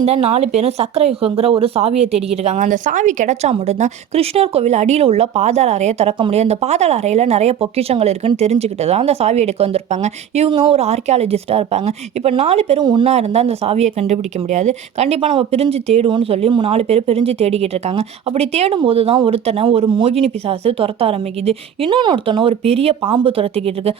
இந்த 4 பேரும் சக்கர யுகங்கிற ஒரு சாவியை தேடிக்கிட்டு இருக்காங்க. அந்த சாவி கிடைச்சா மட்டும்தான் கிருஷ்ணர் கோவில் அடியில உள்ள பாதாள அறைய திறக்க முடியும். அந்த பாதாள அறையில நெறைய பொக்கிஷங்கள் இருக்குன்னு தெரிஞ்சுக்கிட்டு தான் அந்த சாவி எடுக்க வந்திருப்பாங்க. இவங்க ஒரு ஆர்க்கியாலஜிஸ்ட்டா இருப்பாங்க. இப்ப 4 பேரும் ஒண்ணா இருந்தா அந்த சாவிய கண்டுபிடிக்க முடியாது. கண்டிப்பா நம்ம பிரிஞ்சு தேடுவோம்னு சொல்லி 4 பேரும் பிரிஞ்சு தேடிக்கிட்டு இருக்காங்க. அப்படி தேடும்போது தான் ஒருத்தனை ஒரு மோகினி பிசாசு துரத்த ஆரம்பிக்குது. இன்னொருத்தனை ஒரு பெரிய பாம்பு துரத்திக்கிட்டு இருக்கு.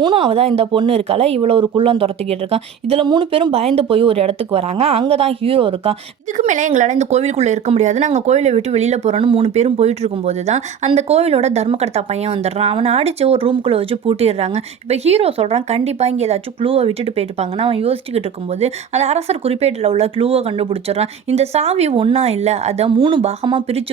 3வதா இந்த பொண்ணு இருக்கால, இவள ஒரு குள்ளன் துரத்திக்கிட்டு இருக்கான். இதுல 3 பேரும் பயந்து போய் ஒரு இடத்துக்கு வராங்க. அங்க தான் ஹீரோ இருக்கான். இதுக்கு மேல எங்களால இந்த கோவிலுக்குள்ள இருக்க முடியாது. நாங்க கோவிலை விட்டு வெளியில போறோம்னு 3 பேரும் போயிட்டு இருக்கும்போது தான் அந்த கோவிலோட தர்மகர்த்தா பையன் வந்துடுறான். அவனை அடிச்சு ஒரு ரூம்குள்ள வச்சு பூட்டிடுறாங்க. இப்ப ஹீரோ சொல்றான், கண்டிப்பா இங்க ஏதாச்சும் க்ளூவை விட்டுட்டு போயிருப்பாங்கன்னு அவன் யோசிச்சுக்கிட்டு இருக்கும்போது அந்த அரசர் குறிப்பேட்டில் உள்ள க்ளூவை கண்டுபிடிச்சிடறான். இந்த சாவி ஒண்ணா இல்ல, அதை 3 பாகமா பிரிச்சு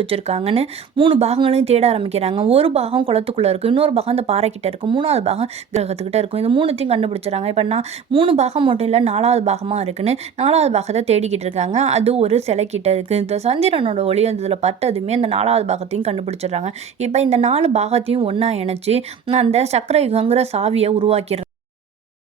வச்சிருக்காங்கன்னு 3 பாகங்களையும் தேட ஆரம்பிக்கிறாங்க. ஒரு பாகம் குளத்துக்குள்ள இருக்கு, இன்னொரு பாகம் அந்த பாறைக்கிட்ட இருக்கு, 3வது பாகம் கிரகத்துக்கிட்ட இருக்கும். இந்த 3த்தையும் கண்டுபிடிச்சிடறாங்க. இப்ப நான் 3 பாகம் மட்டும் இல்ல, 4வது பாகமா இருக்குன்னு 4வது பாகத்தை தேடிக்கிட்டு இருக்காங்க. அது ஒரு சிலைக்கிட்ட இருக்கு. இந்த சந்திரனோட ஒளி அதுல பட்டதுமே அந்த 4வது பாகத்தையும் கண்டுபிடிச்சிடுறாங்க. இப்ப இந்த 4 பாகத்தையும் ஒண்ணா இணைச்சு அந்த சக்கர யுகங்கிற சாவியை உருவாக்கிடுறாங்க.